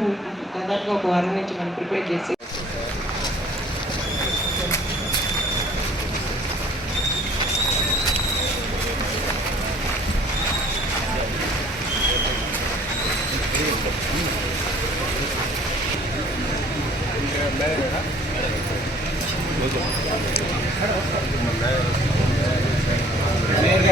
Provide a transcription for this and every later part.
దాదాపుగా ఒక వారం నుంచి మనం ప్రిపేర్ చేసి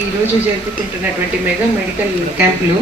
ఈ రోజు జరుపుకుంటున్నటువంటి మెగా మెడికల్ క్యాంపులు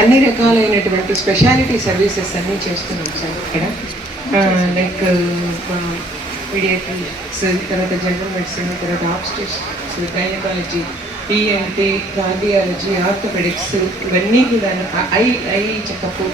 అన్ని రకాలైనటువంటి స్పెషాలిటీ సర్వీసెస్ అన్నీ చేస్తున్నాం సార్ ఇక్కడ. లైక్ పీడియాట్రిక్స్, తర్వాత జనరల్ మెడిసిన్, తర్వాత obstetrics, gynaecology, ENT, cardiology, orthopaedics, ఇవన్నీ కూడా ఐ చెకప్,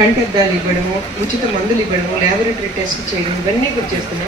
కంటద్దాలు ఇవ్వడము, ఉచిత మందులు ఇవ్వడము, ల్యాబొరేటరీ టెస్ట్ చేయడం, ఇవన్నీ కూడా చేస్తున్నాం.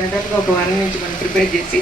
దాదాపుగా ఒక వారం నుంచి మనం ప్రిపేర్ చేసి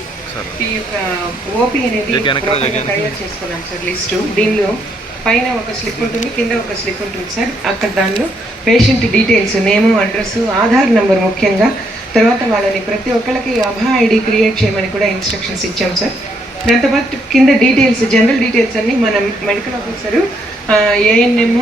ఈ యొక్క ఓపీ అనేది తయారు చేసుకున్నాం సార్ లిస్టు. దీనిలో పైన ఒక స్లిప్ ఉంటుంది, కింద ఒక స్లిప్ ఉంటుంది సార్. అక్కడ దానిలో పేషెంట్ డీటెయిల్స్, నేము, అడ్రస్, ఆధార్ నెంబర్ ముఖ్యంగా, తర్వాత వాళ్ళని ప్రతి ఒక్కరికి అభా ఐడి క్రియేట్ చేయమని కూడా ఇన్స్ట్రక్షన్స్ ఇచ్చాం సార్. దాంతోపాటు కింద డీటెయిల్స్, జనరల్ డీటెయిల్స్ అన్నీ మనం medical officer, ANM,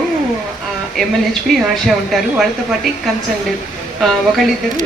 MLHP, ASHA ఉంటారు. వాళ్ళతో పాటు కన్సర్న్డ్ ఒకళ్ళిద్దరు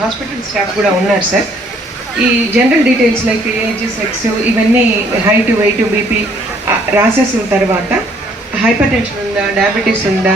హాస్పిటల్ స్టాఫ్ కూడా ఉన్నారు సార్. ఈ general details like age, sex, ఇవన్నీ హైట్, వెయిట్, బీపీ రాసేసిన తర్వాత హైపర్ టెన్షన్ ఉందా, డయాబెటీస్ ఉందా,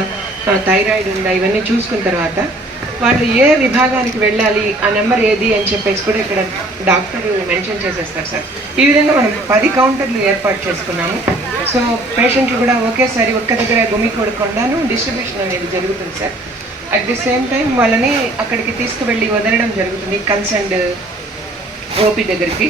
థైరాయిడ్ ఉందా, ఇవన్నీ చూసుకున్న తర్వాత వాళ్ళు ఏ విభాగానికి వెళ్ళాలి, ఆ నెంబర్ ఏది అని చెప్పేసి కూడా ఇక్కడ డాక్టర్ మెన్షన్ చేసేస్తారు సార్. ఈ విధంగా మనం 10 కౌంటర్లు ఏర్పాటు చేసుకున్నాము. సో పేషెంట్లు కూడా ఒకేసారి ఒక్క దగ్గర గుమికూడకుండాను డిస్ట్రిబ్యూషన్ అనేది జరుగుతుంది sir. At the same time వాళ్ళని అక్కడికి తీసుకువెళ్ళి వదలడం జరుగుతుంది కన్సర్న్డ్ ఓపీ దగ్గరికి.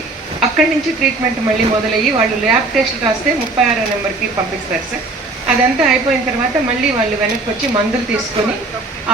అక్కడి నుంచి ట్రీట్మెంట్ మళ్ళీ మొదలయ్యి వాళ్ళు ల్యాబ్ టెస్ట్ రాస్తే 36వ నెంబర్కి పంపిస్తారు సార్. అదంతా అయిపోయిన తర్వాత మళ్ళీ వాళ్ళు వెనక్కి వచ్చి మందులు తీసుకొని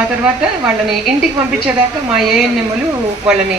ఆ తర్వాత వాళ్ళని ఇంటికి పంపించేదాకా మా ఏఎన్ఎంలు వాళ్ళని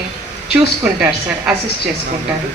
చూసుకుంటారు సార్, అసిస్ట్ చేసుకుంటారు.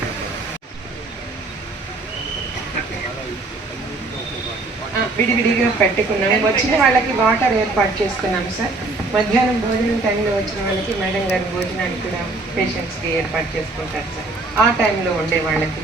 విడివిడిగా పెట్టుకున్నాము. వచ్చిన వాళ్ళకి వాటర్ ఏర్పాటు చేసుకున్నాం సార్. మధ్యాహ్నం భోజనం టైంలో వచ్చిన వాళ్ళకి మేడం గారి భోజనానికి కూడా పేషెంట్స్కి ఏర్పాటు చేసుకుంటారు సార్, ఆ టైంలో ఉండే వాళ్ళకి.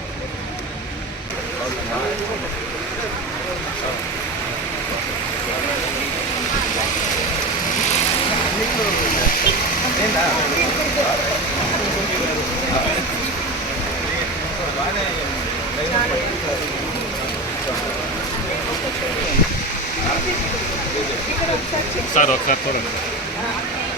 సార్ ఒకసారి చూడండి.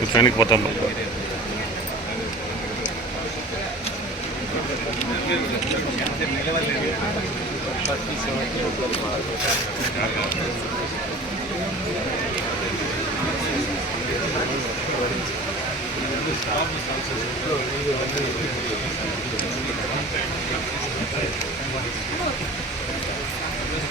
కూర్చోనికి పోతాం.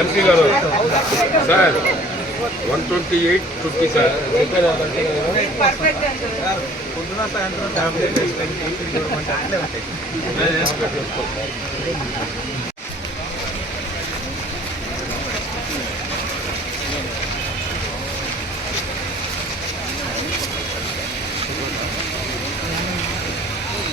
ఎంపీ గారు సార్ 128.50 సార్. పొద్దున సాయంత్రం టాబ్లెట్ అట్లే ఉంటాయి.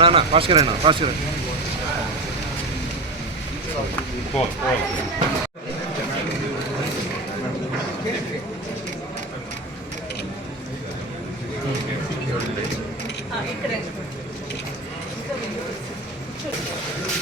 నా ఫాస్ట్ గా ఫాస్ట్ గా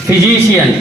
ఫిజీషియన్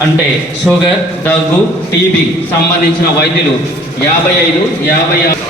అంటే షుగర్, దగ్గు, టీబీ సంబంధించిన వైద్యులు 55, 56.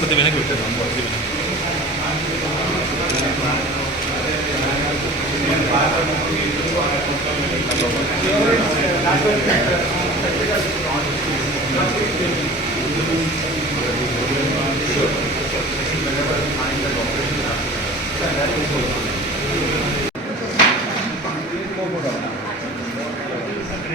కొద్ది వెనక్కి పెట్టారు